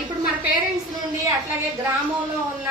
ఇప్పుడు మన పేరెంట్స్ నుండి అట్లాగే గ్రామంలో ఉన్న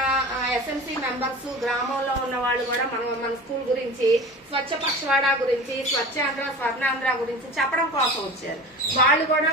ఎస్ఎంసీ మెంబర్స్, గ్రామంలో ఉన్న వాళ్ళు కూడా మన స్కూల్ గురించి, స్వచ్ఛ పక్షవాడ గురించి, స్వచ్ఛాంధ్ర, స్వర్ణాంధ్ర గురించి చెప్పడం కోసం వచ్చారు. వాళ్ళు కూడా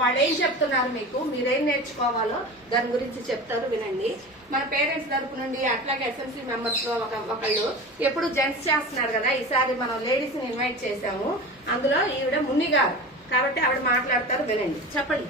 వాళ్ళు ఏం చెప్తున్నారు, మీకు మీరేం నేర్చుకోవాలో దాని గురించి చెప్తారు, వినండి. మన పేరెంట్స్ తరపు నుండి అట్లాగే ఎస్ఎంసీ మెంబర్స్ లో ఒకళ్ళు ఎప్పుడు జెంట్స్ చేస్తున్నారు కదా, ఈసారి మనం లేడీస్ ని ఇన్వైట్ చేశాము. అందులో ఈవిడ మున్ని గారు కాబట్టి ఆవిడ మాట్లాడతారు, వినండి. చెప్పండి,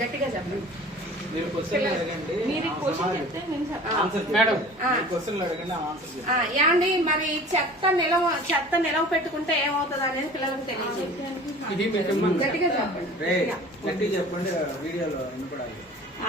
గట్టిగా చెప్పండి. ఏమండి, మరి చెత్త నిలవ పెట్టుకుంటే ఏమవుతుంది అనేది పిల్లలకు తెలియజేయండి. గట్టిగా చెప్పండి.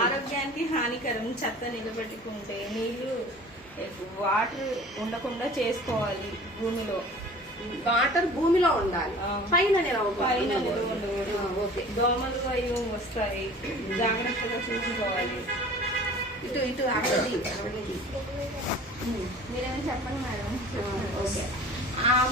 ఆరోగ్యానికి హానికరం చెత్త నిలబెట్టుకుంటే. నీళ్లు వాటర్ ఉండకుండా చేసుకోవాలి. వాటర్ భూమిలో ఉండాలి, పైన దోమలు అవి వస్తాయి, జాగ్రత్తగా చూసుకోవాలి. ఇటు మీరేమైనా చెప్పండి మేడం. ఓకే,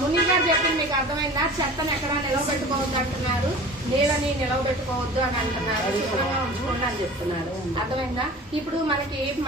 ముని గారు చెప్పింది మీకు అర్థమైందా? చెత్తను ఎక్కడ నిలవబెట్టుకోవద్దు అంటున్నారు, నీళ్ళని నిలవబెట్టుకోవద్దు అని అంటున్నారు, శుభ్రంగా ఉంచుకోండి అని చెప్తున్నారు. అర్థమైందా? ఇప్పుడు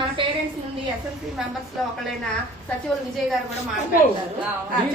మన పేరెంట్స్ నుండి ఎస్ఎంసీ మెంబర్స్ లో ఒకళ్ళైన సచివులు విజయ్ గారు కూడా మాట్లాడతారు.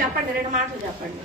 చెప్పండి, 2 మాటలు చెప్పండి.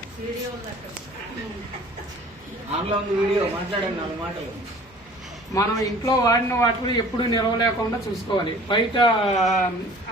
మనం ఇంట్లో వాడిన వాటిని ఎప్పుడు నిలవ లేకుండా చూసుకోవాలి. బయట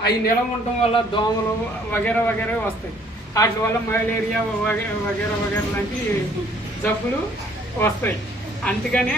అవి నిలవ ఉండటం వల్ల దోమలు వగేరా వగేరా వస్తాయి. వాటి వల్ల మలేరియా వగేరా వగేరా లాంటి జబ్బులు వస్తాయి. అందుకనే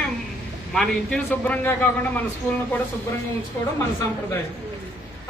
మన ఇంటిని శుభ్రంగా కాకుండా మన స్కూల్ను కూడా శుభ్రంగా ఉంచుకోవడం మన సంప్రదాయం.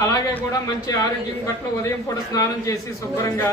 అలాగే కూడా మంచి ఆరోగ్యం పట్ల ఉదయం పూట స్నానం చేసి శుభ్రంగా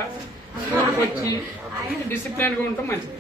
స్కూల్కి వచ్చి డిసిప్లిన్గా ఉండటం మంచిది.